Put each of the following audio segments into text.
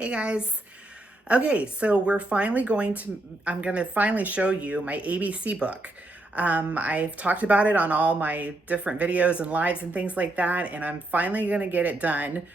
Hey guys. Okay, so I'm going to finally show you my ABC book. I've talked about it on all my different videos and lives and things like that, and I'm finally going to get it done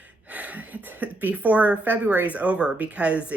before February is over because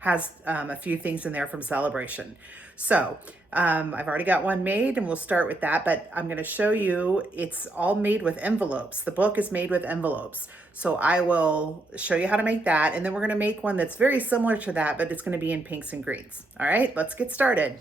has a few things in there from Celebration. So I've already got one made and we'll start with that, but I'm going to show you it's all made with envelopes. The book is made with envelopes. So I will show you how to make that, and then we're going to make one that's very similar to that, but it's going to be in pinks and greens. All right, let's get started.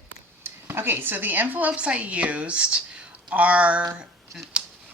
Okay, so the envelopes I used are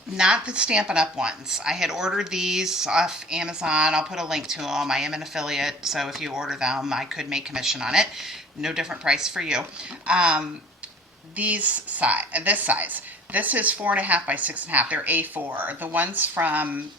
not the Stampin' Up! Ones. I had ordered these off Amazon. I'll put a link to them. I am an affiliate, so if you order them, I could make commission on it. No different price for you. This size. This is 4.5 by 6.5. They're A4. The ones from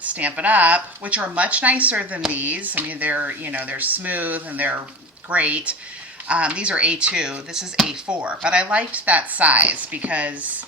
Stampin' Up!, which are much nicer than these. I mean, they're smooth and they're great. These are A2. This is A4. But I liked that size because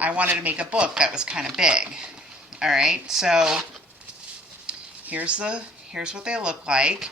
I wanted to make a book that was kind of big. All right, so here's what they look like.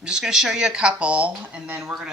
I'm just going to show you a couple, and then we're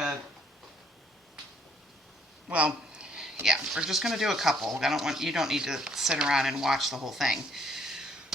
just going to do a couple. You don't need to sit around and watch the whole thing.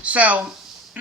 So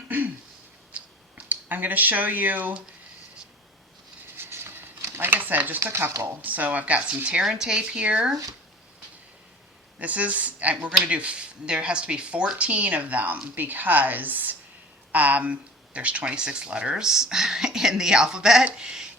I'm going to show you, like I said, just a couple. So I've got some tear and tape here. We're going to do, there has to be 14 of them because there's 26 letters in the alphabet,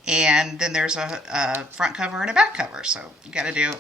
and then there's a front cover and a back cover. So you got to do,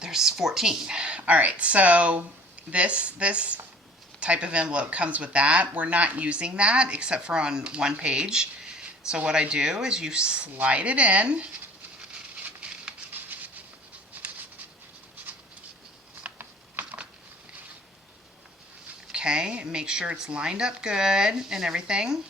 there's 14. All right, so this type of envelope comes with that. We're not using that except for on one page. So what I do is you slide it in. Okay, and make sure it's lined up good and everything.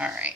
All right,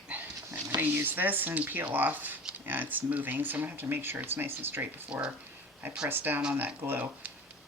I'm going to use this and peel off. Yeah, it's moving, so I'm going to have to make sure it's nice and straight before I press down on that glue.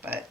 But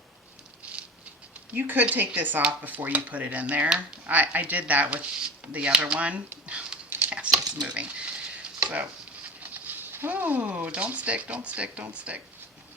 you could take this off before you put it in there. I did that with the other one. Yes, it's moving. So, oh, don't stick, don't stick, don't stick.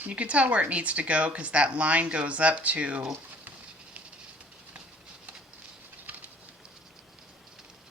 You can tell where it needs to go because that line goes up to,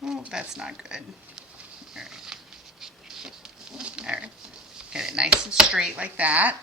oh, that's not good. All right. All right. Get it nice and straight like that.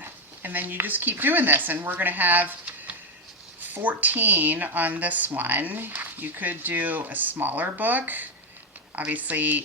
And then you just keep doing this, and we're going to have 14 on this one. You could do a smaller book. Obviously,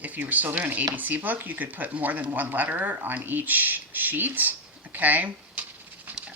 if you were still doing an ABC book, you could put more than one letter on each sheet. Okay.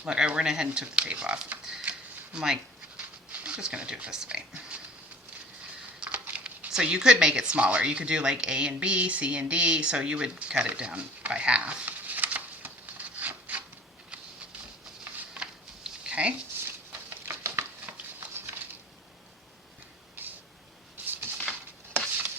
Look, I went ahead and took the tape off. I'm just going to do it this way. So you could make it smaller. You could do like A and B, C and D, so you would cut it down by half. Okay.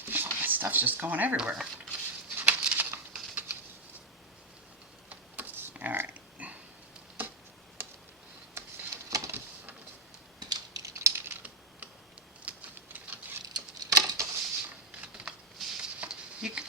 Oh, this stuff's just going everywhere. All right.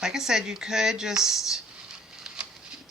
Like I said, you could just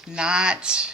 not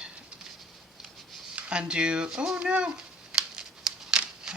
undo. Oh no.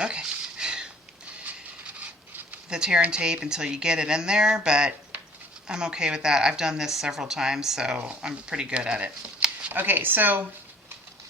Okay. The tear and tape until you get it in there, but I'm okay with that. I've done this several times, so I'm pretty good at it. Okay, so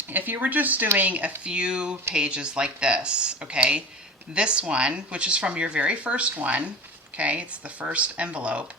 if you were just doing a few pages like this, okay, this one, which is from your very first one, okay, it's the first envelope,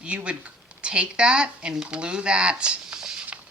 you would take that and glue that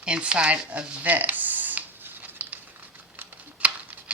inside of this.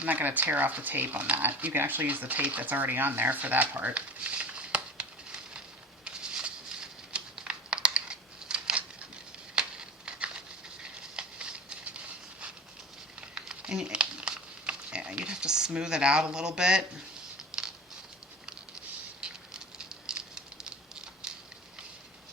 I'm not going to tear off the tape on that. You can actually use the tape that's already on there for that part. And yeah, you'd have to smooth it out a little bit.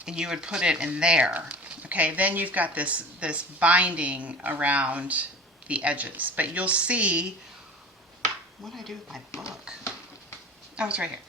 And you would put it in there. Okay, then you've got this binding around the edges. But you'll see, what do I do with my book? Oh, it's right here.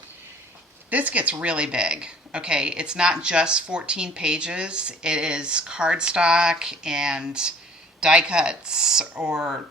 This gets really big. Okay, it's not just 14 pages. It is cardstock and die cuts or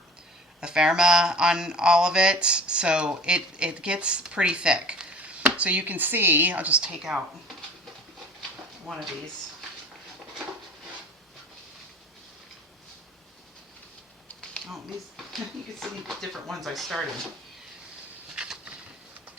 ephemera on all of it. So it gets pretty thick. So you can see, I'll just take out one of these. Oh, these, you can see different ones I started.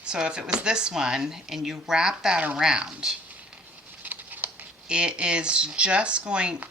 So if it was this one and you wrap that around, it is just going,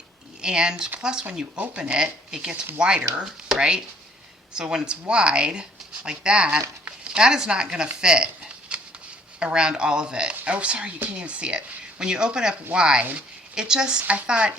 and plus when you open it, it gets wider, right? So when it's wide, like that, that is not going to fit around all of it. Oh, sorry, you can't even see it. When you open up wide, it just, I thought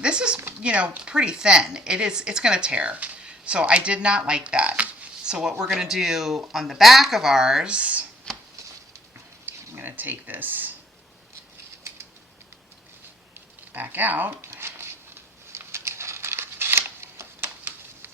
this is, you know, pretty thin. It's going to tear. So I did not like that. So what we're going to do on the back of ours, I'm going to take this back out.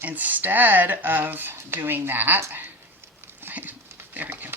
Instead of doing that, there we go,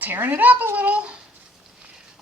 tearing it up a little.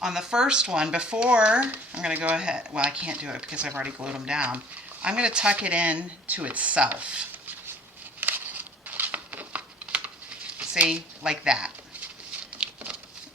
On the first one, before, I'm going to go ahead, well, I can't do it because I've already glued them down. I'm going to tuck it in to itself. See, like that.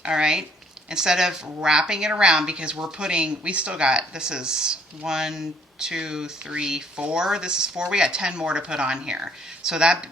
All right, instead of wrapping it around, because we still got, this is 1, 2, 3, 4. This is 4. We got 10 more to put on here. So that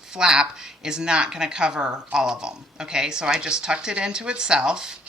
flap is not going to cover all of them. Okay, so I just tucked it into itself,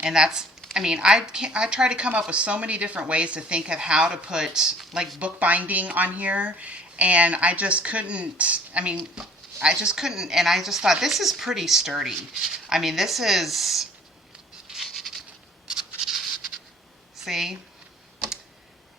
and that's, I mean, I try to come up with so many different ways to think of how to put like bookbinding on here, and I just couldn't. I mean, I just couldn't, and I just thought this is pretty sturdy. I mean, this is, see,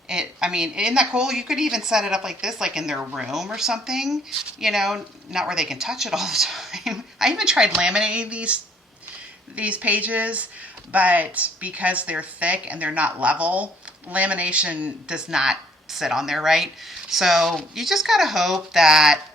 I mean, isn't that cool? You could even set it up like this, like in their room or something, you know, not where they can touch it all the time. I even tried laminating these pages, but because they're thick and they're not level, lamination does not sit on there right. So you just gotta hope that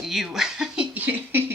you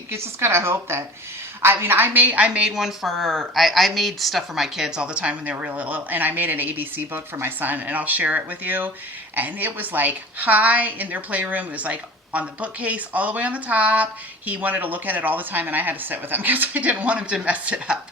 just gotta hope that, I mean, I made one for, I made stuff for my kids all the time when they were really little, and I made an ABC book for my son, and I'll share it with you. And it was like high in their playroom. It was like on the bookcase all the way on the top. He wanted to look at it all the time, and I had to sit with him because I didn't want him to mess it up.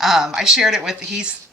I shared it with, he's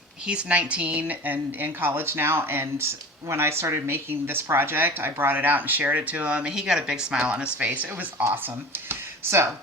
19 and in college now, and when I started making this project, I brought it out and shared it to him, and he got a big smile on his face. It was awesome. So,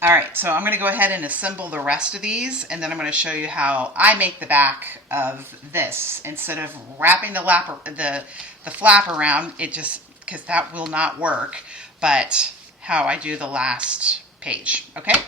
all right, so I'm going to go ahead and assemble the rest of these, and then I'm going to show you how I make the back of this. Instead of wrapping the flap around, it just, because that will not work, but how I do the last page, okay?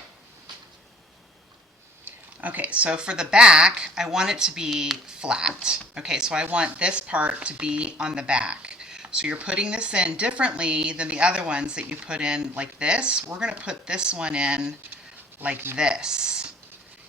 Okay, so for the back, I want it to be flat. Okay, so I want this part to be on the back. So you're putting this in differently than the other ones that you put in like this. We're going to put this one in like this.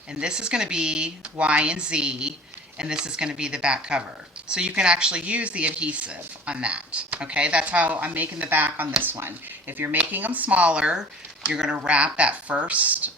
And this is going to be Y and Z, and this is going to be the back cover. So you can actually use the adhesive on that. Okay, that's how I'm making the back on this one. If you're making them smaller, you're going to wrap that first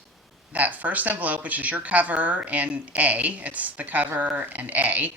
envelope, which is your cover and A, it's the cover and A,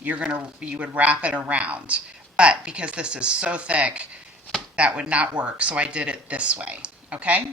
you would wrap it around. But because this is so thick, that would not work, so I did it this way, okay?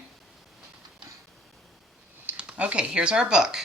Okay, here's our book.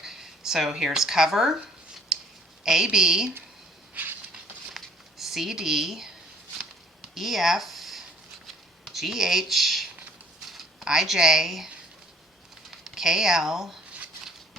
So here's cover, AB, CD, EF, GH, IJ, KL,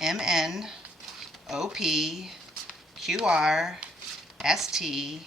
MN, OP, QR, ST,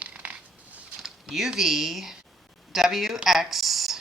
UV, WX,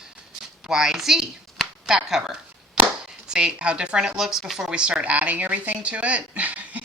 YZ. Back cover. See how different it looks before we start adding everything to it?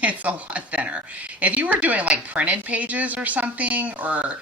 It's a lot thinner. If you were doing like printed pages or something, or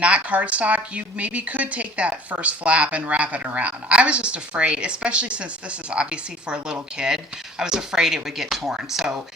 not cardstock, you maybe could take that first flap and wrap it around. I was just afraid, especially since this is obviously for a little kid, I was afraid it would get torn. So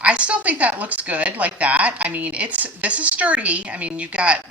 I still think that looks good like that. I mean, this is sturdy. I mean, you got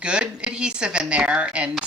good adhesive in there, and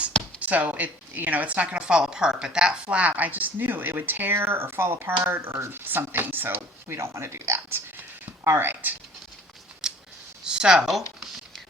So it, you know, it's not going to fall apart. But that flap, I just knew it would tear or fall apart or something. So we don't want to do that. All right. So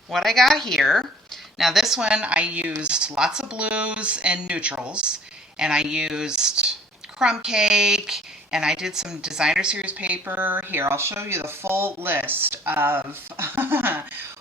what I got here, now this one I used lots of blues and neutrals, and I used crumb cake, and I did some designer series paper. Here, I'll show you the full list of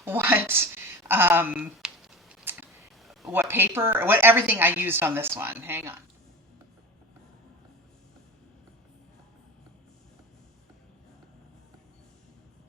what um, what paper, what everything I used on this one. Hang on.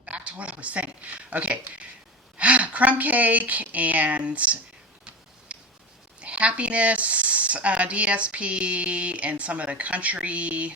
Back to what I was saying. Okay, crumb cake and happiness, DSP, and some of the country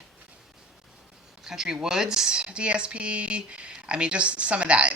woods DSP. I mean, just some of that.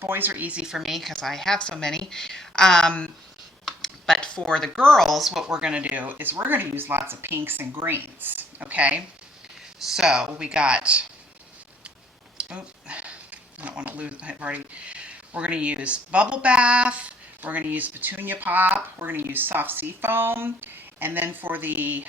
Boys are easy for me because I have so many. But for the girls, what we're going to do is we're going to use lots of pinks and greens. Okay, so we got. Oh, I don't want to lose. I've already. We're going to use bubble bath. We're going to use petunia pop. We're going to use soft sea foam, and then for the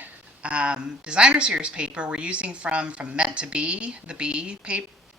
designer series paper, we're using from Meant to Be, the bee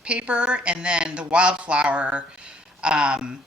paper, and then the wildflower um,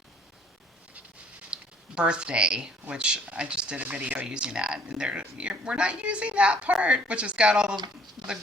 birthday, which I just did a video using that. And we're not using that part, which has got all the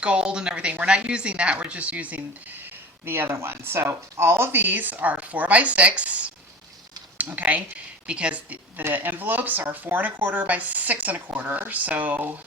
gold and everything. We're not using that. We're just using the other one. So all of these are 4x6, okay, because the envelopes are 4¼ by 6¼ so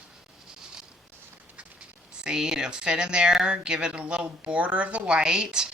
see, it'll fit in there. Give it a little border of the white.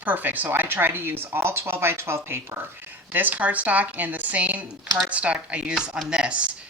Perfect. So I try to use all 12x12 paper. This cardstock and the same cardstock I use on this,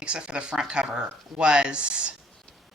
except for the front cover, was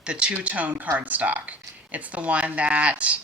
the two-tone cardstock. It's the one that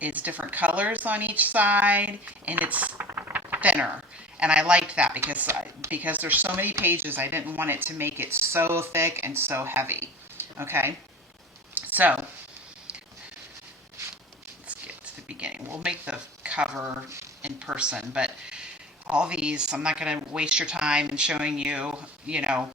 is different colors on each side, and it's thinner. And I liked that because there's so many pages, I didn't want it to make it so thick and so heavy. Okay, so let's get to the beginning. We'll make the cover in person, but all these, I'm not going to waste your time in showing you, you know,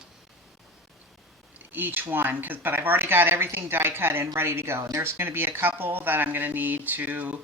each one, but I've already got everything die cut and ready to go. And there's going to be a couple that I'm going to need to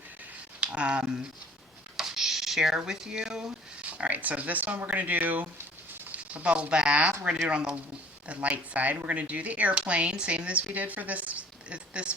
share with you. All right, so this one we're going to do a bubble bath. We're going to do it on the light side. We're going to do the airplane, same as we did for this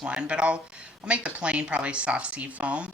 one, but I'll make the plane probably soft sea foam.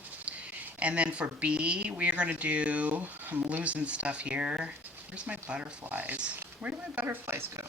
And then for B, we are going to do, I'm losing stuff here. Where's my butterflies? Where do my butterflies go?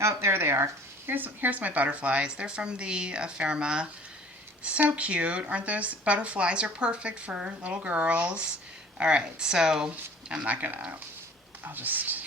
Oh, there they are. Here's my butterflies. They're from the Firma. So cute. Aren't those butterflies are perfect for little girls. All right, so I'm not going to, I'll just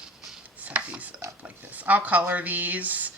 set these up like this. I'll color these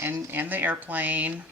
and the airplane.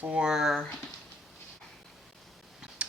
For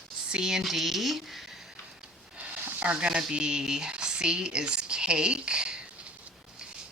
C and D are going to be, C is cake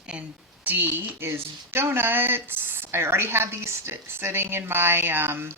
and D is donuts. I already had these sitting in my,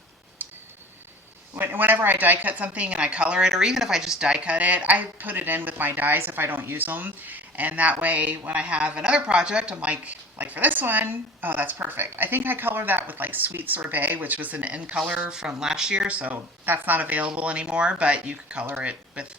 whenever I die cut something and I color it, or even if I just die cut it, I put it in with my dies if I don't use them. And that way, when I have another project, I'm like for this one, oh, that's perfect. I think I colored that with like Sweet Sorbet, which was an in color from last year, so that's not available anymore, but you could color it with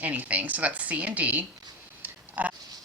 anything. So that's C and D.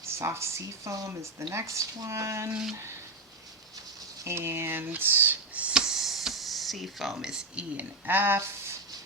Soft sea foam is the next one. And sea foam is E and F,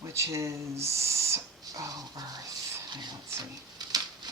which is, oh, earth. Let's see.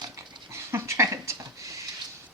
Okay. I'm trying to tell.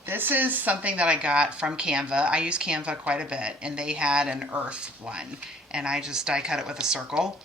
This is something that I got from Canva. I use Canva quite a bit, and they had an earth one, and I just die cut it with a circle.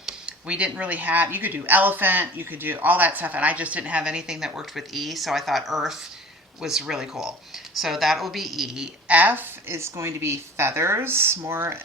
We didn't really have, you could do elephant, you could do all that stuff, and I just didn't have anything that worked with E, so I thought earth was really cool. So that will be E. F is going to be feathers, more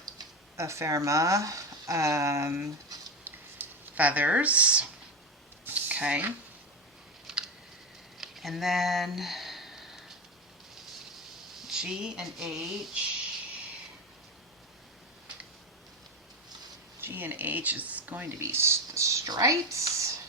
ephemera, feathers. Okay. And then G and H. G and H is going to be stripes.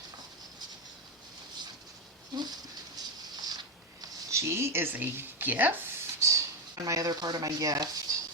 she is a gift. And my other part of my gift.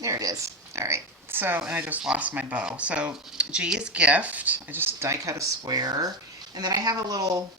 There it is. All right. So, and I just lost my bow. So G is gift. I just die cut a square, and then I have a little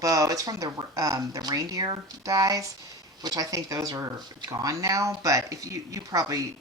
bow. It's from the reindeer dies, which I think those are gone now. But if you probably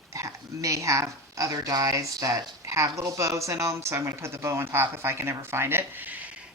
may have other dies that have little bows in them, so I'm going to put the bow on top if I can ever find it.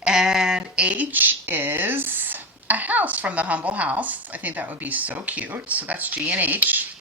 And H is a house from the Humble House. I think that would be so cute. So that's G and H.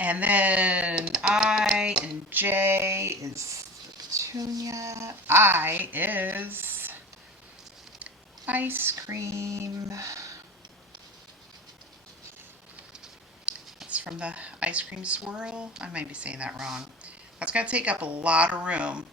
And then I and J is Petunia. I is ice cream. It's from the ice cream swirl. I might be saying that wrong. That's going to take up a lot of room.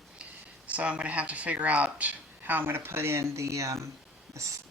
So I'm going to have to figure out how I'm going to put in the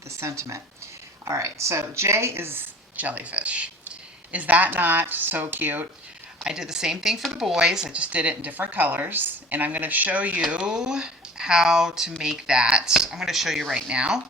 sentiment. All right, so J is jellyfish. Is that not so cute? I did the same thing for the boys. I just did it in different colors. And I'm going to show you how to make that. I'm going to show you right now.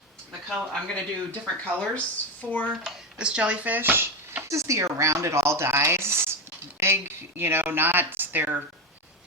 I'm going to do different colors for this jellyfish. This is the around it all dies. Big, they're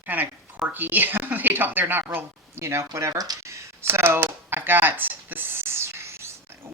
kind of quirky. They're not real, whatever. So I've got this,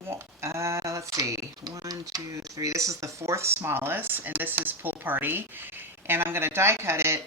let's see, 1, 2, 3. This is the 4th smallest, and this is Pool Party. And I'm going to die cut it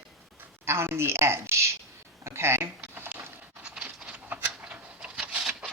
out in the edge. Okay. All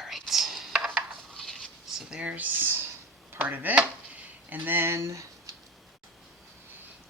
right. So there's part of it. And then,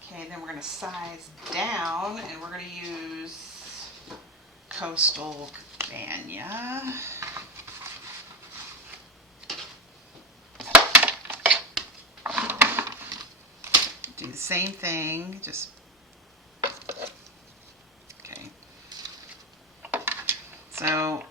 then we're going to size down, and we're going to use Coastal Cabana. Do the same thing, just okay. So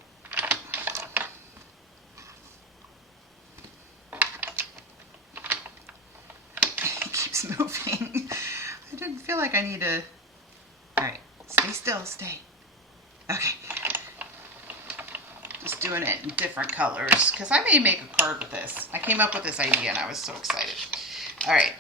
it keeps moving. I didn't feel like I need to. All right, stay still, stay. Okay. Just doing it in different colors because I may make a card with this. I came up with this idea and I was so excited. All right.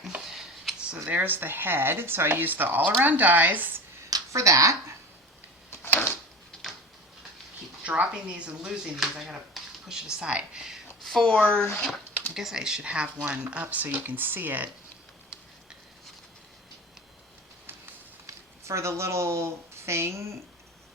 So there's the head. So I used the all-around dies for that. Keep dropping these and losing these. I gotta push it aside. I guess I should have one up so you can see it. For the little thing,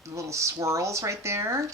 the little swirls right there,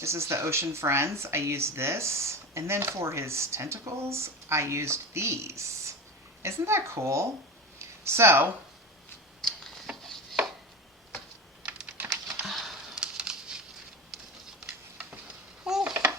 this is the Ocean Friends. I used this. And then for his tentacles, I used these. Isn't that cool? So,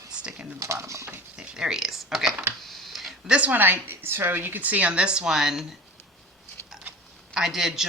stick into the bottom of my, there he is. Okay. This one, so you can see on this one, I did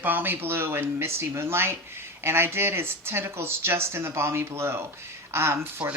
Balmy Blue and Misty Moonlight, and I did his tentacles just in the Balmy Blue. For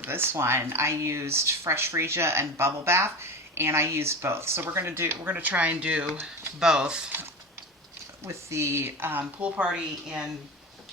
this one, I used Fresh Freesia and Bubble Bath, and I used both. So we're gonna try and do both with the Pool Party and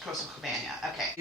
Coastal Cabana. Okay.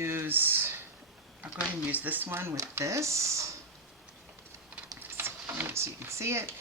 I'll go ahead and use this one with this, so you can see it.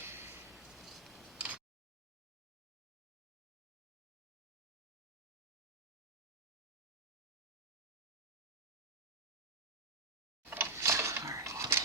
All right.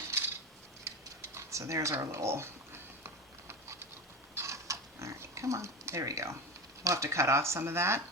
So there's our little. All right, come on. There we go. We'll have to cut off some of that.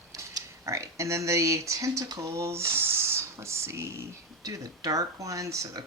All right, and then the tentacles, let's see, do the dark one, so the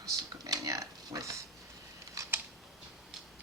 Coastal Cabana with,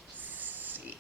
let's see,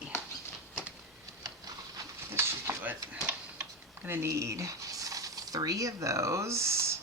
this should do it. I'm gonna need 3 of those.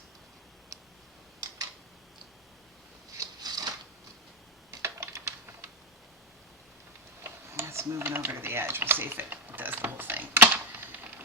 And it's moving over to the edge. We'll see if it does the whole thing.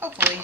Hopefully.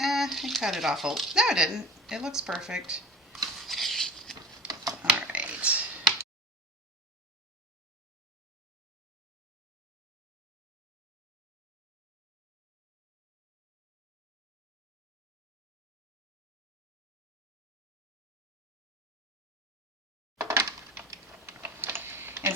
I cut it off. No, it didn't. It looks perfect.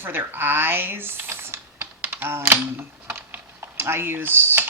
for their eyes, I used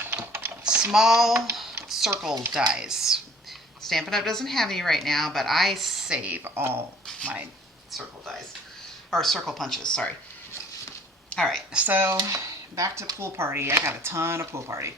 small circle dies. Stampin' Up! Doesn't have any right now, but I save all my circle dies, or circle punches, sorry. All right, so back to Pool Party. I got a ton of Pool Party.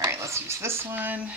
All right, let's use this one.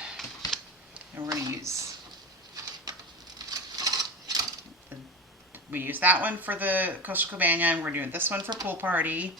And we're gonna use, we use that one for the Coastal Cabana, and we're doing this one for Pool Party.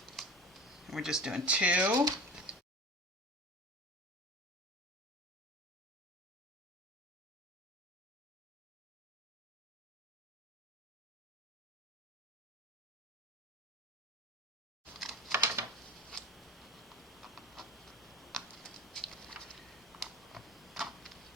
And we're just doing 2.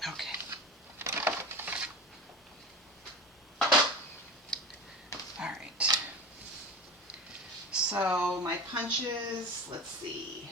Okay. All right. So my punches, let's see.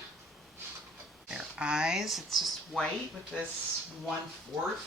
Their eyes, it's just white with this 1/4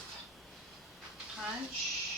punch.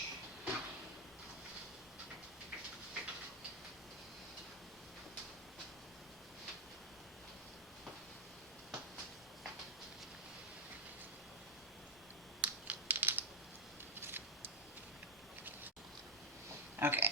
Okay,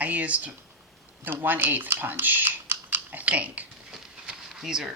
I used the 1/8 punch, I think. These are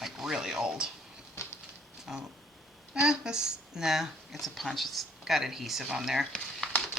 like really old. Oh, nah, it's a punch. It's got adhesive on there.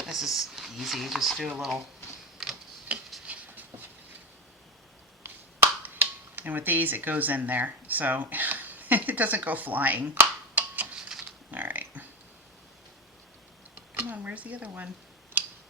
This is easy, just do a little. And with these, it goes in there, so it doesn't go flying. All right. Come on, where's the other one?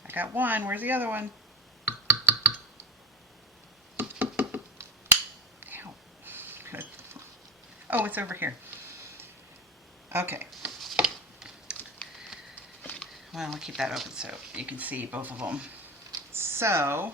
I got one, where's the other one? Ow. Oh, it's over here. Okay. Well, I'll keep that open so you can see both of them. So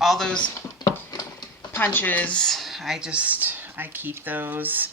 all those punches, I keep those.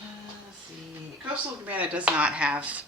Let's see. Coastal Cabana does not have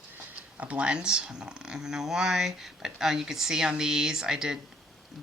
a blend. I don't even know why, but you can see on these I did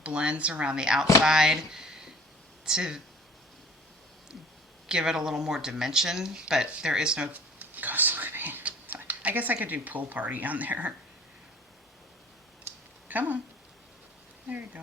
blends around the outside to give it a little more dimension, but there is no Coastal Cabana. I guess I could do Pool Party on there. Come on. There you go.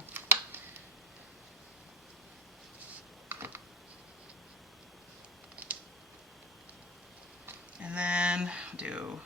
And then do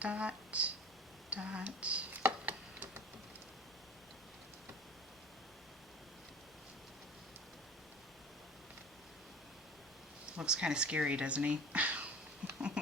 dot, dot. Looks kind of scary, doesn't he?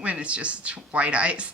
When it's just white eyes.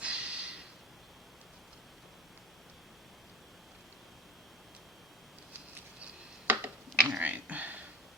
All right.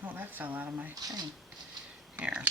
Oh, that fell out of my thing. Here.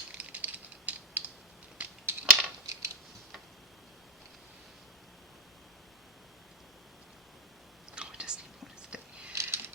Oh, it doesn't even want to stay.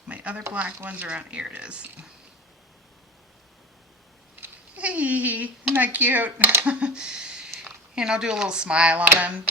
My other black ones are out. Here it is. Hey, isn't that cute? And I'll do a little smile on him.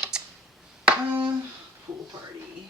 Pool Party.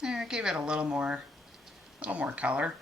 There, I gave it a little more color.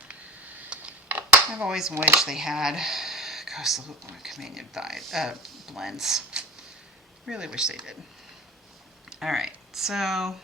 I've always wished they had Coastal Cabana blends. Really wish they did. All right, so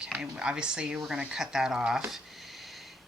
okay, obviously we're going to cut that off,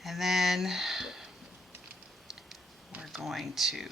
and then we're going to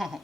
Oh,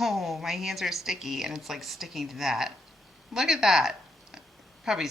oh, my hands are sticky and it's like sticking to that. Look at that. Probably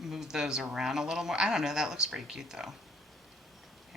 move those around a little more. I don't know. That looks pretty cute though.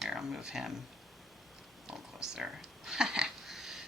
Here, I'll move him a little closer.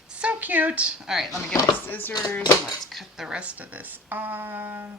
So cute. All right, let me get my scissors and let's cut the rest of this off.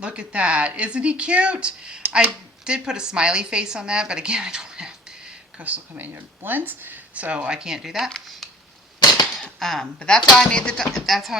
Look at that. Isn't he cute? I did put a smiley face on that, but again, I don't have Coastal Commander blends, so I can't do that. But that's how I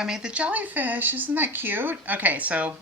made the jellyfish. Isn't that cute? Okay, so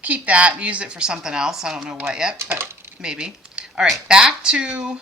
keep that. Use it for something else. I don't know what yet, but maybe. All right, back to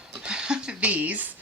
these.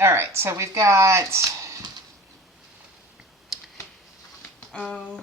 All right, so we've got, all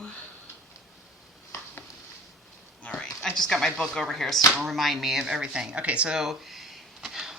right, I just got my book over here so it'll remind me of everything. Okay, so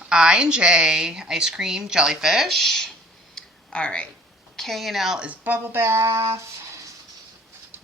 I and J, ice cream, jellyfish. All right, K and L is bubble bath.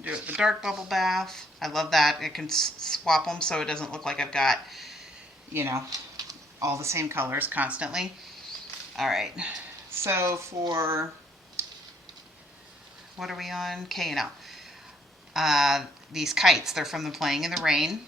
Do it the dark bubble bath. I love that. I can swap them so it doesn't look like I've got, you know, all the same colors constantly. All right, so for, what are we on? K and L. These kites, they're from the Playing in the Rain.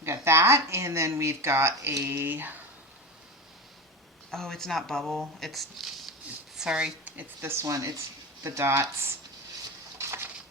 We got that, and then we've got a, oh, it's not bubble. Sorry, it's this one. It's the dots.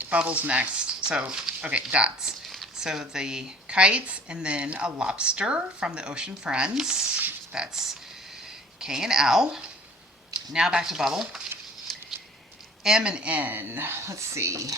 Bubbles next. So, okay, dots. So the kites, and then a lobster from the Ocean Friends. That's K and L. Now back to bubble. M and N. Let's see.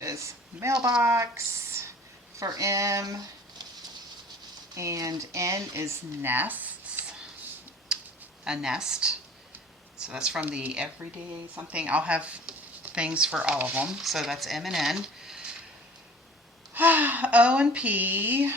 Is mailbox for M, and N is nests. A nest. So that's from the Everyday something. I'll have things for all of them. So that's M and N. O and P.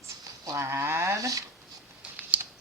It's plaid.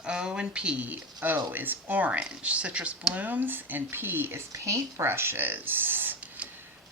O and P. O is orange, citrus blooms, and P is paintbrushes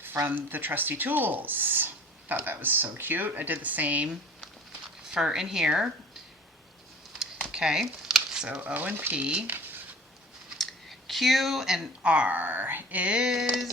from the Trusty Tools. Thought that was so cute. I did the same for in here. Okay, so O and P. Q and R is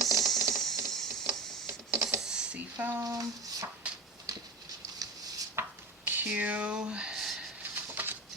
seafoam. Q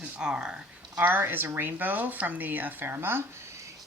and R. R is a rainbow from the Ferma.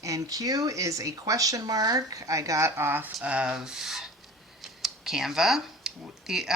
And Q is a question mark I got off of Canva. The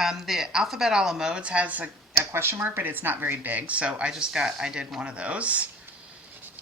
Alphabet a la Modes has a question mark, but it's not very big. So I did one of those.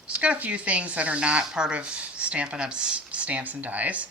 Just got a few things that are not part of Stampin' Up's Stamps and Dies.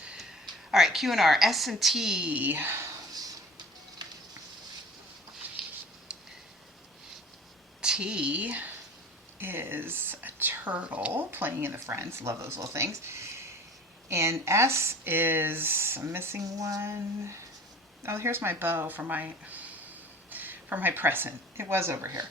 All right, Q and R, S and T. T is a turtle playing in the Friends. Love those little things. And S is, I'm missing one. Oh, here's my bow for my present. It was over here.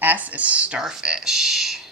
S is starfish.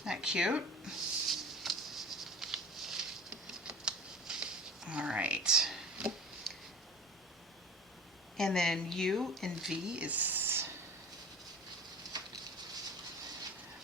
Isn't that cute? All right. And then U and V is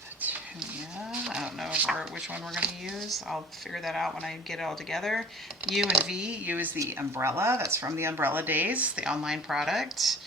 Petunia. I don't know which one we're going to use. I'll figure that out when I get it all together. U and V. U is the umbrella. That's from the Umbrella Days, the online product.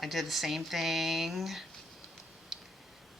I did the same thing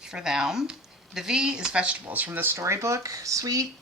for them. The V is vegetables from the Storybook Suite.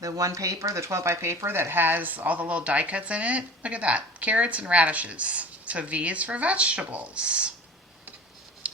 The one paper, the 12 by paper that has all the little die cuts in it. Look at that. Carrots and radishes. So V is for vegetables.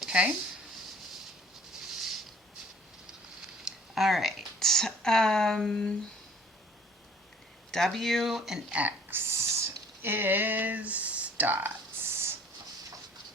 Okay. All right. W and X is dots.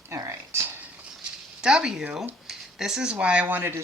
All right. W, this is why I wanted to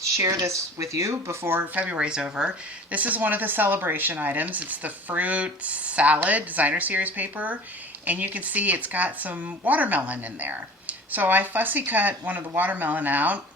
share this with you before February's over. This is one of the celebration items. It's the fruit salad designer series paper, and you can see it's got some watermelon in there. So I fussy cut one of the watermelon out,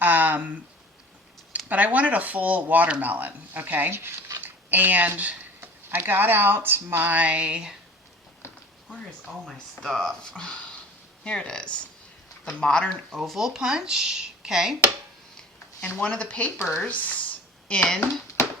but I wanted a full watermelon, okay? And I got out my, where is all my stuff? Here it is. The Modern Oval Punch, okay? And one of the papers in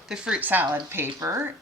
the fruit salad paper,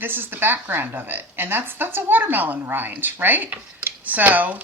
this is the background of it. And that's a watermelon rind, right? So,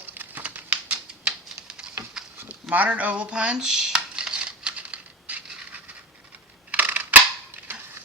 modern oval punch.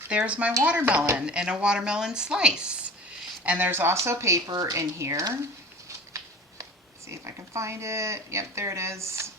There's my watermelon and a watermelon slice. And there's also paper in here. Let's see if I can find it. Yep, there it is.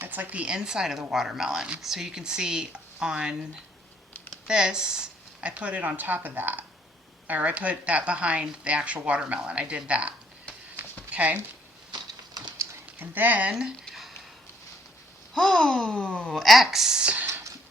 That's like the inside of the watermelon. So you can see on this, I put it on top of that. Or I put that behind the actual watermelon. I did that. Okay. And then, oh, X.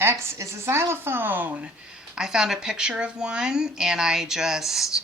X is a xylophone. I found a picture of one and I just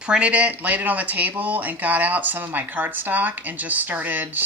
printed it, laid it on the table, and got out some of my cardstock and just started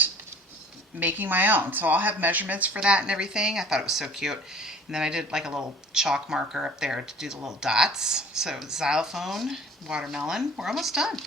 making my own. So I'll have measurements for that and everything. I thought it was so cute. And then I did like a little chalk marker up there to do the little dots. So xylophone, watermelon, we're almost done.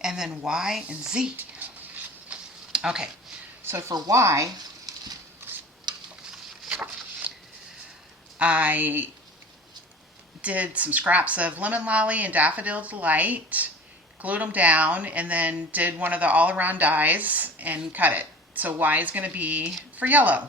And then Y and Z. Okay, so for Y, I did some scraps of Lemon Lolly and Daffodil Delight, glued them down, and then did one of the all-around dies and cut it. So Y is going to be for yellow.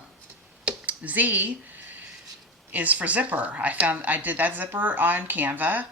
Z is for zipper. I did that zipper on Canva.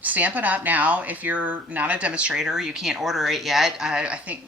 Stampin' Up! Now, if you're not a demonstrator, you can't order it yet. I think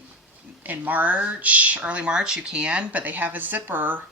in March, early March, you can, but they have a zipper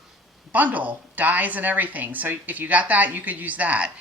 bundle, dies and everything. So if you got that, you could use that.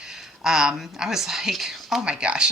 I was like, oh my gosh.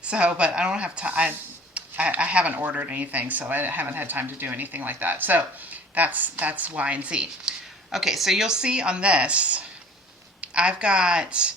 So, but I don't have time. I haven't ordered anything, so I haven't had time to do anything like that. So that's Y and Z. Okay, so you'll see on this, I've got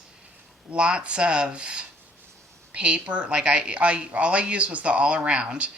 lots of paper. Like all I used was the all around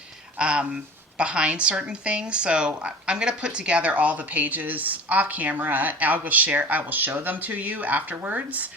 behind certain things. So I'm going to put together all the pages off camera. I will show them to you afterwards.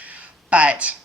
But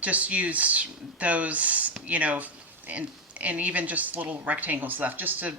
just use those, and even just little rectangles left just to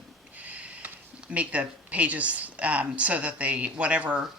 make the pages so that whatever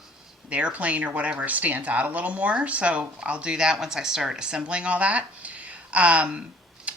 the airplane or whatever stands out a little more. So I'll do that once I start assembling all that.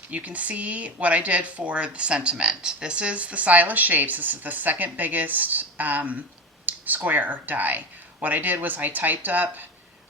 You can see what I did for the sentiment. This is the Stylus Shapes. This is the second biggest square die. What I did was I typed up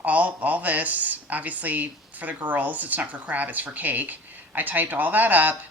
all this, obviously for the girls, it's not for crab, it's for cake. I typed all that up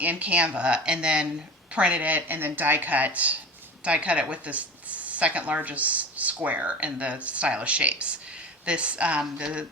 in Canva and then printed it and then die cut it with this second largest square in the Stylus Shapes. The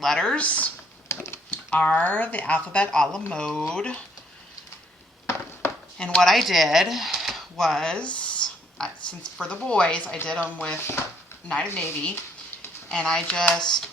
letters are the alphabet a la mode. And what I did was, since for the boys, I did them with Night of Navy, and I just,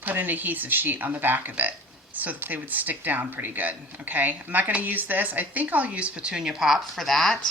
put an adhesive sheet on the back of it so that they would stick down pretty good, okay? I'm not going to use this. I think I'll use Petunia Pop for that.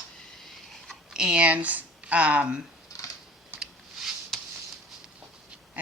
And I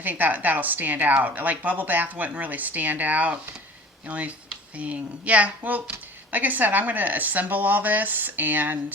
think that'll stand out. Like Bubble Bath wouldn't really stand out. The only thing, yeah, well, like I said, I'm going to assemble all this and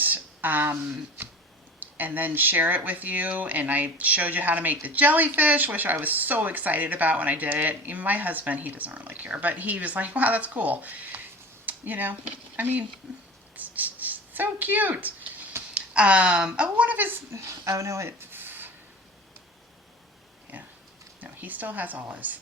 then share it with you. And I showed you how to make the jellyfish, which I was so excited about when I did it. Even my husband, he doesn't really care, but he was like, wow, that's cool. I mean, it's so cute. He still has all his.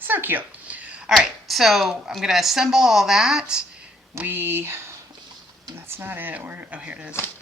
So cute. All right, so I'm going to assemble all that. That's not it. Here it is.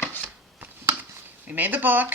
We made the book.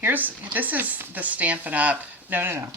This is the Stampin' Up. No.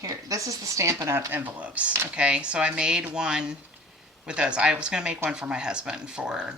Here, this is the Stampin' Up envelopes. Okay, so I made one with those. I was going to make one for my husband for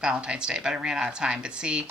Valentine's Day, but I ran out of time. But see,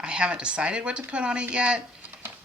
I haven't decided what to put on it yet,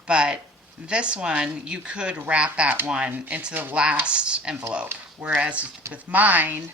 but this one, you could wrap that one into the last envelope. Whereas with mine,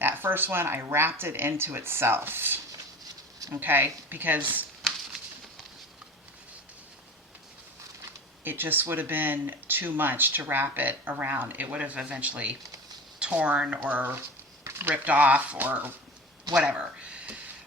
that first one, I wrapped it into itself. Okay, because it just would have been too much to wrap it around. It would have eventually torn or ripped off or whatever.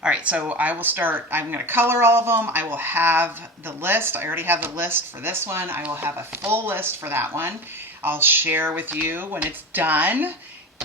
All right, so I will start, I'm going to color all of them. I will have the list. I already have the list for this one. I will have a full list for that one. I'll share with you when it's done.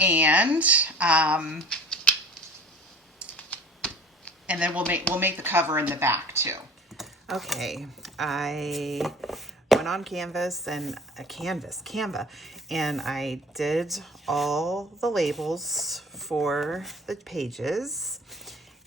And then we'll make the cover in the back too. Okay, I went on Canva, and I did all the labels for the pages.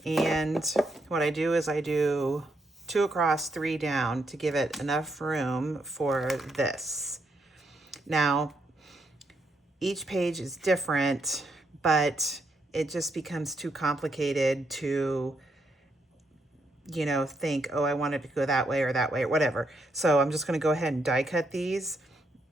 And what I do is I do 2 across, 3 down to give it enough room for this. Now, each page is different, but it just becomes too complicated to, you know, think, oh, I wanted to go that way or whatever. So I'm just going to go ahead and die cut these.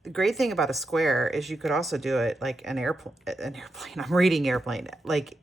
The great thing about a square is you could also do it like an airplane. I'm reading airplane, like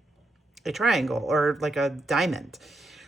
a triangle or like a diamond.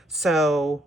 So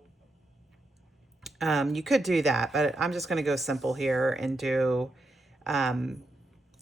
you could do that, but I'm just going to go simple here and do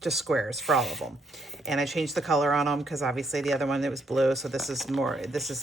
just squares for all of them. And I changed the color on them because obviously the other one, it was blue. So this is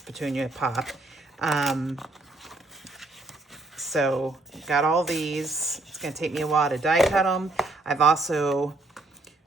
Petunia Pop. So got all these. It's going to take me a while to die cut them. I've also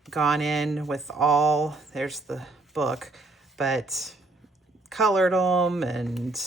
gone in with all, there's the book, but colored them and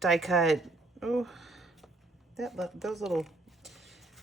die cut. Oh, those little,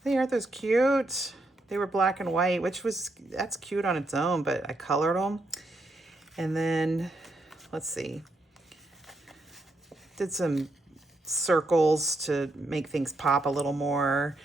aren't those cute? They were black and white, that's cute on its own, but I colored them. And then, let's see, did some circles to make things pop a little more.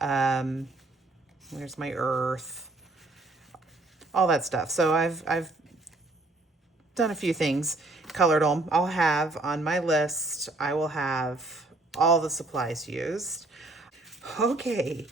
There's my earth, all that stuff. So I've done a few things, colored them. I'll have on my list, I will have all the supplies used. Okay.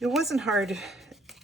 It wasn't hard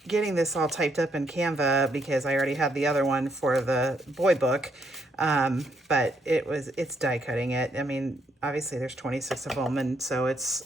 getting this all typed up in Canva because I already had the other one for the boy book. But it's die cutting it. I mean, obviously there's 26 of them, and so it's,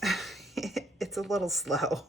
it's a little slow.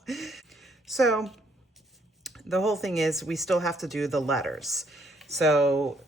So the whole thing is we still have to do the letters. So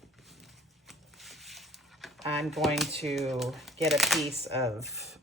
I'm going to get a piece of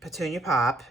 Petunia Pop,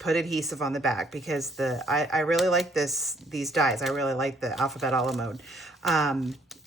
put adhesive on the back because I really like these dies. I really like the Alphabet a la mode.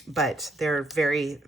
But they're very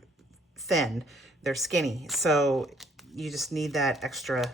thin. They're skinny. So you just need that extra,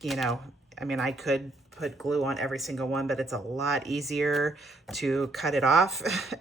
you know, I mean, I could put glue on every single one, but it's a lot easier to cut it off,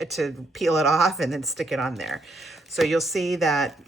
to peel it off and then stick it on there. So you'll see that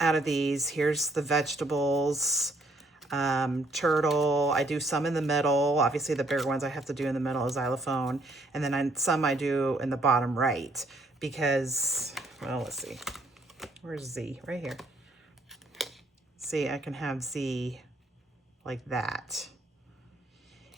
out of these, here's the vegetables, turtle. I do some in the middle. Obviously the bigger ones I have to do in the middle, xylophone. And then some I do in the bottom right because, well, let's see. Where's Z? Right here. See, I can have Z like that.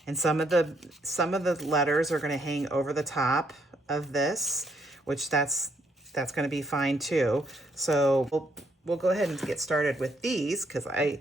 And some of the letters are going to hang over the top of this, which that's going to be fine too. So we'll go ahead and get started with these because I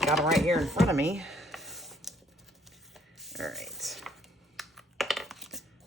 got them right here in front of me. All right.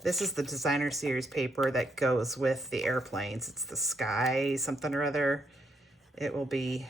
This is the designer series paper that goes with the airplanes. It's the Sky something or other. It will be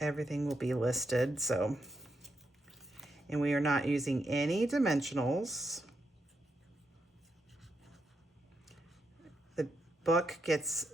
everything will be listed. So, and we are not using any dimensionals. The book gets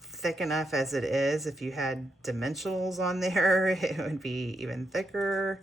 thick enough as it is. If you had dimensionals on there, it would be even thicker.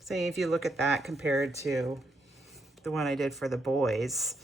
See, if you look at that compared to the one I did for the boys,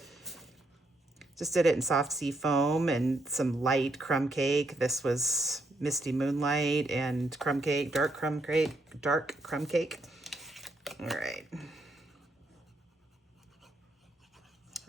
just did it in soft sea foam and some light crumb cake. This was Misty Moonlight and crumb cake, dark crumb cake. All right.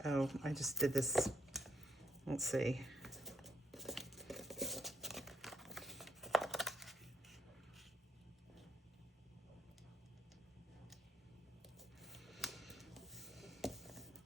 Oh, I just did this. Let's see.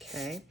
Okay.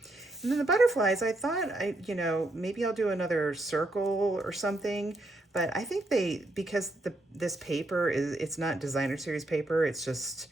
And then the butterflies, I thought you know, maybe I'll do another circle or something, but I think because this paper it's not designer series paper, it's just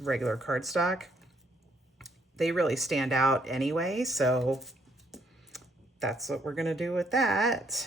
regular cardstock. They really stand out anyway, so that's what we're gonna do with that.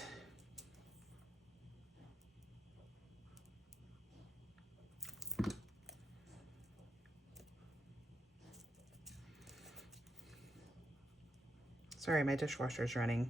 Sorry, my dishwasher's running.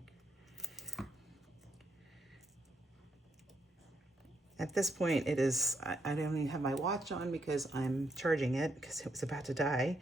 At this point, it is, I don't even have my watch on because I'm charging it because it was about to die.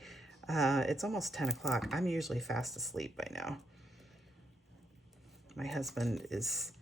It's almost 10 o'clock. I'm usually fast asleep by now. My husband is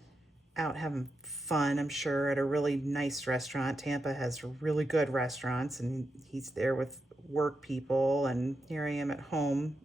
out having fun, I'm sure, at a really nice restaurant. Tampa has really good restaurants, and he's there with work people, and here I am at home.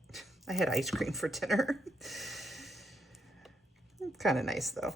I had ice cream for dinner. It's kind of nice, though.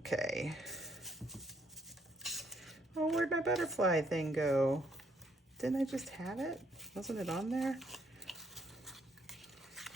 Okay. Oh, where'd my butterfly thing go? Didn't I just have it? Wasn't it on there?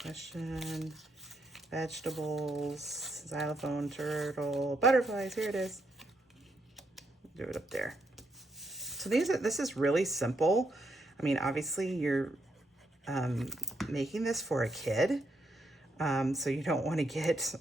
Question, vegetables, xylophone, turtle, butterflies, here it is. Do it up there. So this is really simple. I mean, obviously you're making this for a kid, so you don't want to get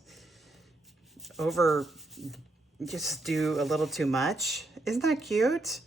just do a little too much. Isn't that cute?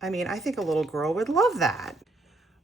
I mean, I think a little girl would love that.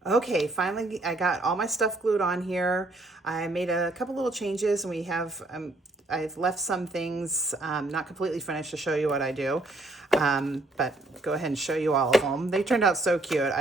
Okay, finally I got all my stuff glued on here. I made a couple little changes, and I've left some things not completely finished to show you what I do, but go ahead and show you all of them. They turned out so cute.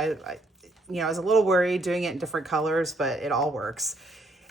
You know, I was a little worried doing it in different colors, but it all works.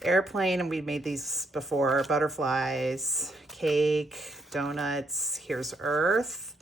Airplane, and we made these before. Butterflies, cake, donuts. Here's Earth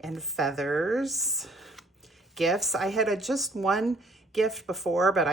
and feathers. Gifts. I had just one gift before, but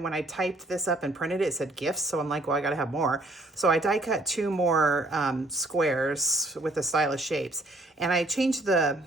when I typed this up and printed it, it said gifts, so I'm like, well, I gotta have more. So I die cut 2 more squares with the stylish shapes, and I changed the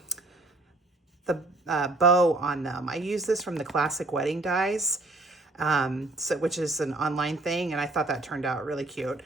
bow on them. I use this from the Classic Wedding Dies, which is an online thing, and I thought that turned out really cute.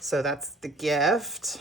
So that's the gift.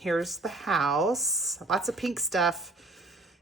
Here's the house. Lots of pink stuff.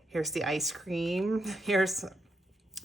Here's the ice cream. Here's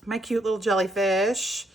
my cute little jellyfish.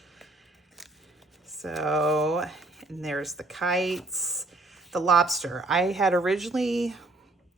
So, and there's the kites. The lobster. I had originally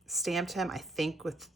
stamped him, I think, with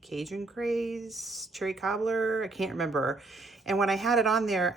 Cajun Craze, Cherry Cobbler, I can't remember. And when I had it on there,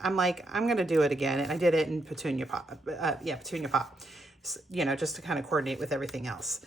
I'm like, I'm gonna do it again. And I did it in Petunia Pop, Petunia Pop. So, you know, just to kind of coordinate with everything else.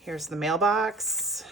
Here's the mailbox,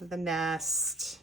the nest,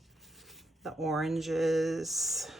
the oranges,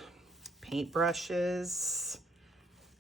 paintbrushes,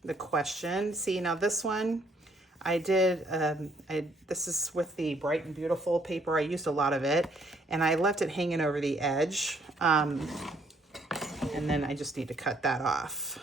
the question. See, now this one, I did, this is with the Bright and Beautiful paper. I used a lot of it, and I left it hanging over the edge. And then I just need to cut that off.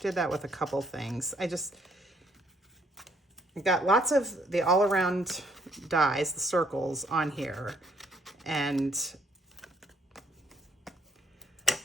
Did that with a couple things. I got lots of the all-around dies, the circles on here,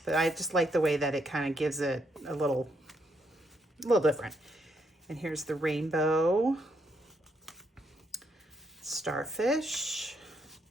but I just like the way that it kind of gives it a little different. And here's the rainbow, starfish,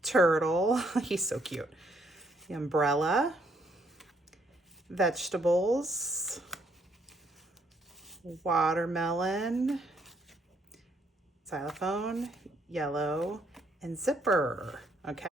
turtle, he's so cute, the umbrella, vegetables, watermelon, xylophone, yellow, and zipper. Okay.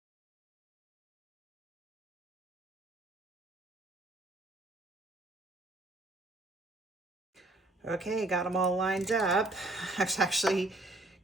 Okay, got them all lined up. I was actually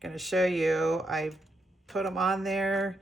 going to show you. I put them on there.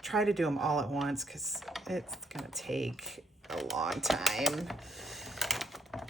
Try to do them all at once because it's going to take a long time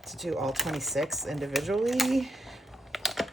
to do all 26 individually.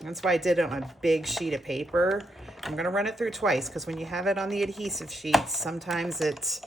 That's why I did it on a big sheet of paper. I'm going to run it through twice because when you have it on the adhesive sheets, sometimes it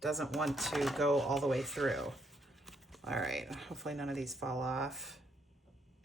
doesn't want to go all the way through. All right, hopefully none of these fall off.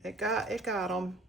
It got them.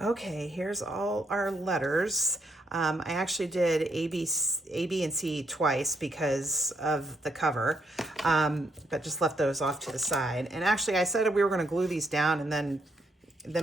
Okay, here's all our letters. I actually did A, B, and C twice because of the cover, but just left those off to the side. And actually, I said we were going to glue these down and then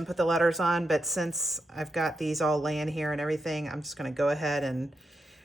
put the letters on, but since I've got these all laying here and everything, I'm just going to go ahead and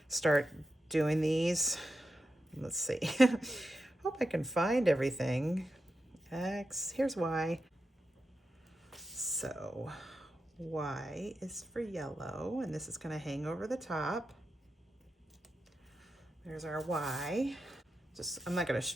start doing these. Let's see. Hope I can find everything. X, here's Y. So Y is for yellow, and this is going to hang over the top. There's our Y. I'm not going to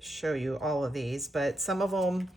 show you all of these, but some of them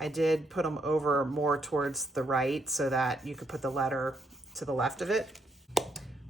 I did put them over more towards the right so that you could put the letter to the left of it.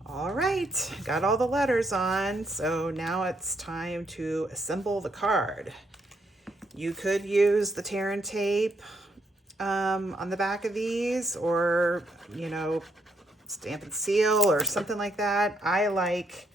All right, got all the letters on, so now it's time to assemble the card. You could use the tear and tape on the back of these, or, you know, stamp and seal or something like that. I like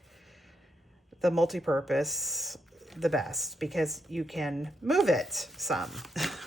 the multi-purpose the best because you can move it some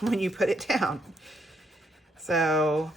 when you put it down. So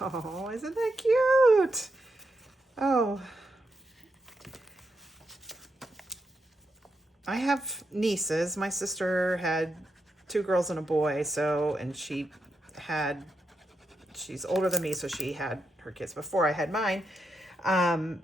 oh, isn't that cute? Oh, I have nieces. My sister had 2 girls and a boy, and she's older than me, so she had her kids before I had mine. And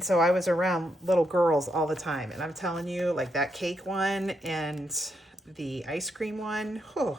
so I was around little girls all the time. And I'm telling you, like that cake one and the ice cream one, oh,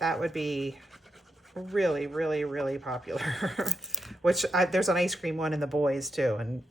that would be really, really, really popular. There's an ice cream one in the boys too. And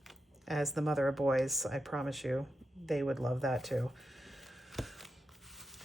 as the mother of boys, I promise you, they would love that too.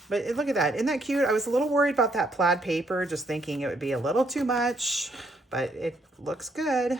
But look at that. Isn't that cute? I was a little worried about that plaid paper, just thinking it would be a little too much, but it looks good.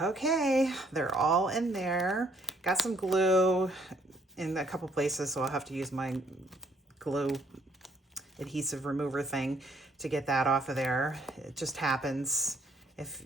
Okay, they're all in there. Got some glue in a couple places, so I'll have to use my glue adhesive remover thing to get that off of there. It just happens. If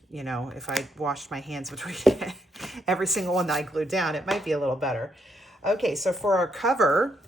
I washed my hands between every single one that I glued down, it might be a little better. Okay, so for our cover,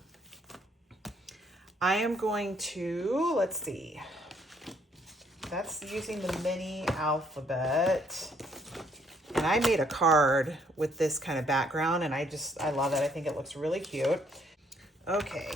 I am going to, let's see, that's using the mini alphabet. And I made a card with this kind of background, and I love it. I think it looks really cute. Okay.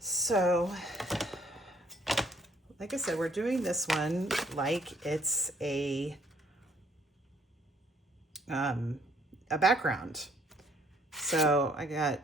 So, like I said, we're doing this one like it's a background. So I got,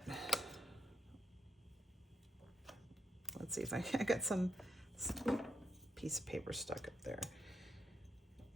let's see if I got some piece of paper stuck up there.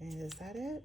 And is that it?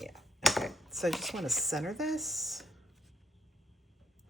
Yeah. Okay. So I just want to center this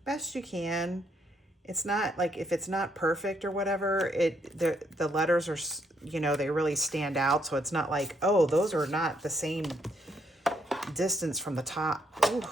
best you can. It's not like, if it's not perfect or whatever, the letters are, they really stand out. So it's not like, oh, those are not the same distance from the top. Ooh.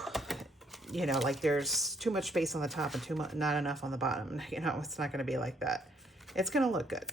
Like there's too much space on the top and not enough on the bottom. It's not going to be like that. It's going to look good.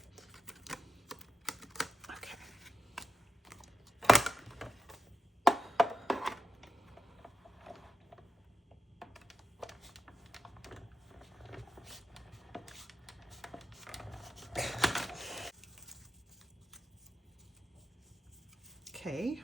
Okay,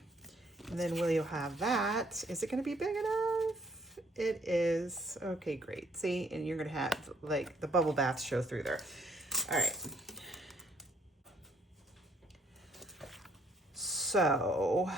and then you'll have that. Is it going to be big enough? It is. Okay, great. See, and you're going to have like the bubble bath show through there. All right. So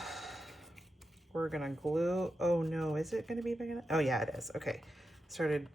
we're going to glue. Oh no, is it going to be big enough? Oh yeah, it is. Okay. Started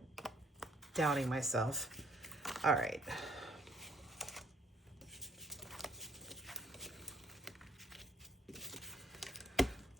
doubting myself. All right.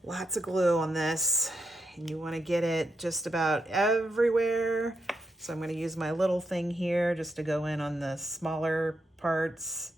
Lots of glue on this, and you want to get it just about everywhere. So I'm going to use my little thing here just to go in on the smaller parts.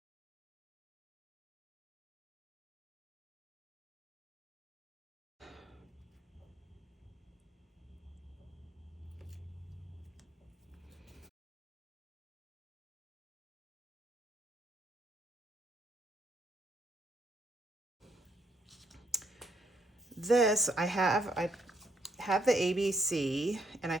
this, I have the ABC, and I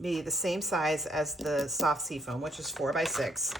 be the same size as the soft seafoam, which is 4 by 6.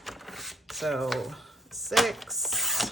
So 6,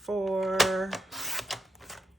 4,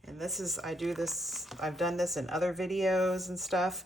and this is, I've done this in other videos and stuff.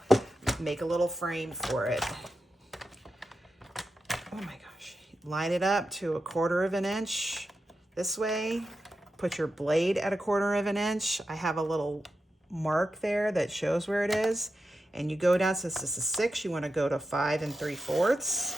Make a little frame for it. Oh my gosh. Line it up to 1/4 of an inch this way. Put your blade at 1/4 of an inch. I have a little mark there that shows where it is. And you go down, since this is 6, you want to go to 5 3/4.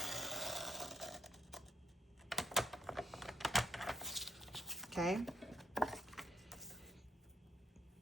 Okay.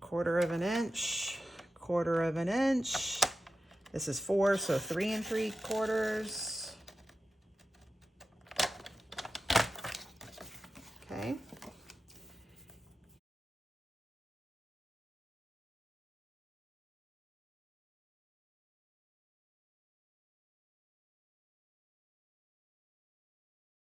1/4 of an inch, 1/4 of an inch. This is 4, so 3 3/4. Okay.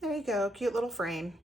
There you go, cute little frame.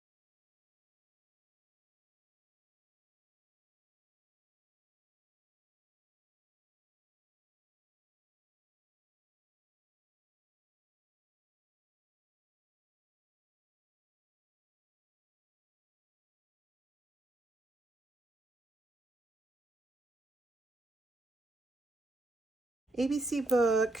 ABC book.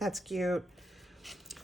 That's cute.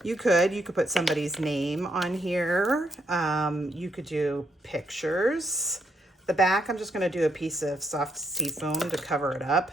You could put somebody's name on here. You could do pictures. The back, I'm just going to do a piece of soft seafoam to cover it up.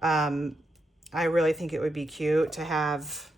I really think it would be cute to have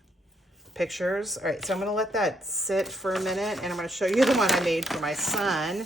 pictures. All right, so I'm going to let that sit for a minute, and I'm going to show you the one I made for my son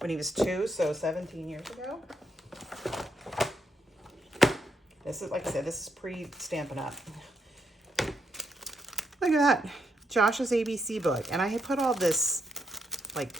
when he was 2, so 17 years ago. This is, like I said, this is pre-Stampin' Up. Look at that. Josh's ABC book. And I had put all this, like,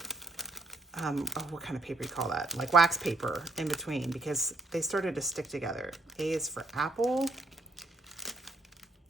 what kind of paper you call that? Like wax paper in between, because they started to stick together. A is for apple.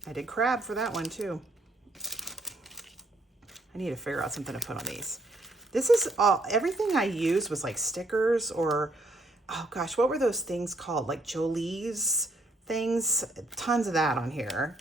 I did crab for that one too. I need to figure out something to put on these. This is all, everything I used was like stickers or, oh gosh, what were those things called? Like Jolie's things. Tons of that on here.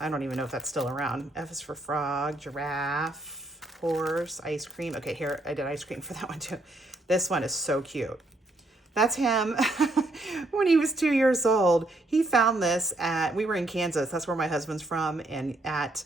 I don't even know if that's still around. F is for frog, giraffe, horse, ice cream. Okay, here, I did ice cream for that one too. This one is so cute. That's him when he was 2 years old. He found this we were in Kansas. That's where my husband's from. And at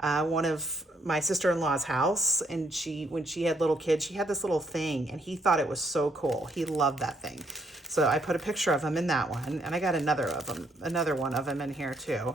one of my sister-in-law's house. And when she had little kids, she had this little thing. And he thought it was so cool. He loved that thing. So I put a picture of him in that one. And I got another one of him in here too.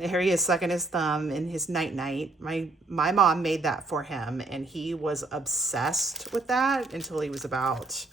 Here he is sucking his thumb in his night-night. My mom made that for him, and he was obsessed with that until he was about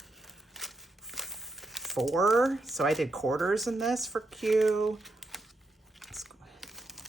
4. So I did quarters in this for Q.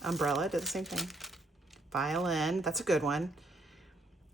Umbrella, did the same thing. Violin, that's a good one.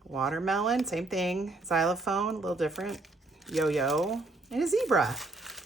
Watermelon, same thing. Xylophone, a little different. Yo-yo, and a zebra.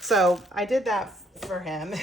So I did that for him.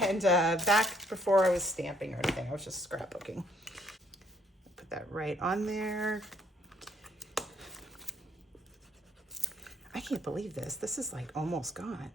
And back before I was stamping or anything, I was just scrapbooking. Put that right on there. I can't believe this. This is like almost gone.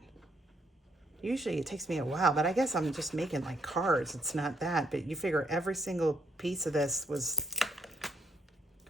Usually it takes me a while, but I guess I'm just making like cards. It's not that, but you figure every single piece of this was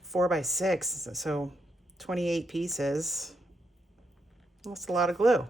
4 by 6. So 28 pieces. That's a lot of glue.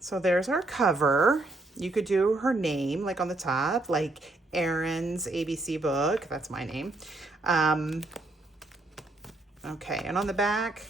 So there's our cover. You could do her name like on the top, like Erin's ABC book. That's my name. Okay, and on the back,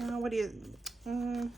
what do you,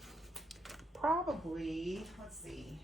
probably, let's see.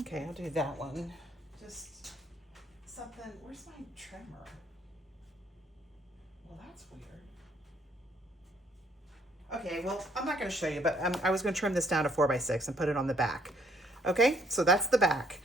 Okay, I'll do that one. Just something, where's my trimmer? Well, that's weird. Okay, well, I'm not going to show you, but I was going to trim this down to 4x6 and put it on the back. Okay, so that's the back.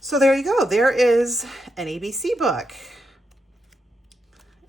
So there you go. There is an ABC book.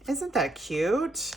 Isn't that cute?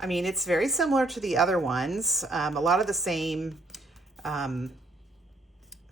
I mean, it's very similar to the other ones. A lot of the same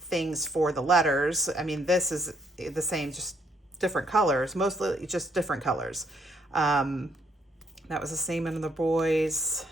things for the letters. I mean, this is the same, just different colors, mostly just different colors. That was the same in the boys.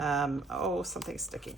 Oh, something's sticking.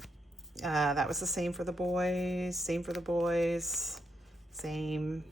That was the same for the boys, same for the boys, same.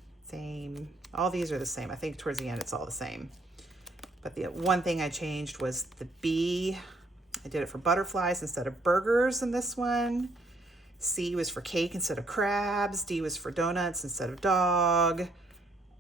All these are the same. I think towards the end it's all the same. But the one thing I changed was the B. I did it for butterflies instead of burgers in this one. C was for cake instead of crabs. D was for donuts instead of dog.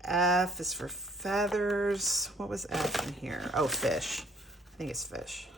F is for feathers. What was F in here? Oh, fish. I think it's fish.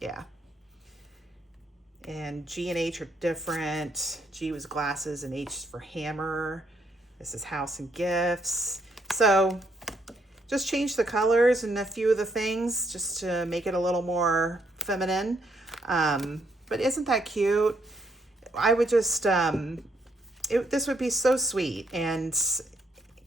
Yeah. And G and H are different. G was glasses and H is for hammer. This is house and gifts. So just change the colors and a few of the things just to make it a little more feminine. But isn't that cute? I would just, this would be so sweet. And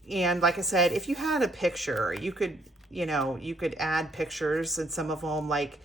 like I said, if you had a picture, you could, you could add pictures, and some of them like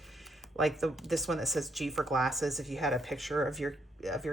this one that says G for glasses. If you had a picture of your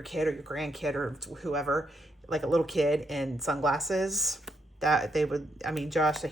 kid or your grandkid or whoever, like a little kid in sunglasses, that they would, I mean, Josh,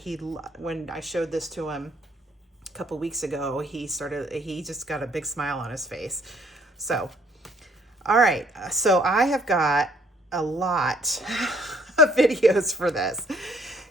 when I showed this to him a couple weeks ago, he just got a big smile on his face. So, all right. So I have got a lot of videos for this.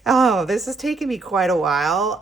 Oh, this is taking me quite a while.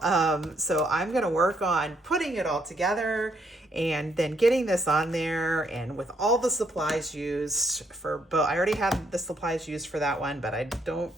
So I'm going to work on putting it all together and then getting this on there, and with all the supplies used for both. I already have the supplies used for that one, but I don't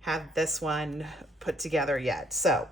have this one put together yet. So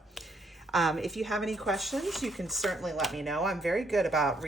if you have any questions, you can certainly let me know. I'm very good about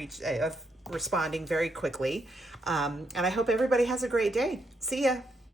responding very quickly. And I hope everybody has a great day. See ya.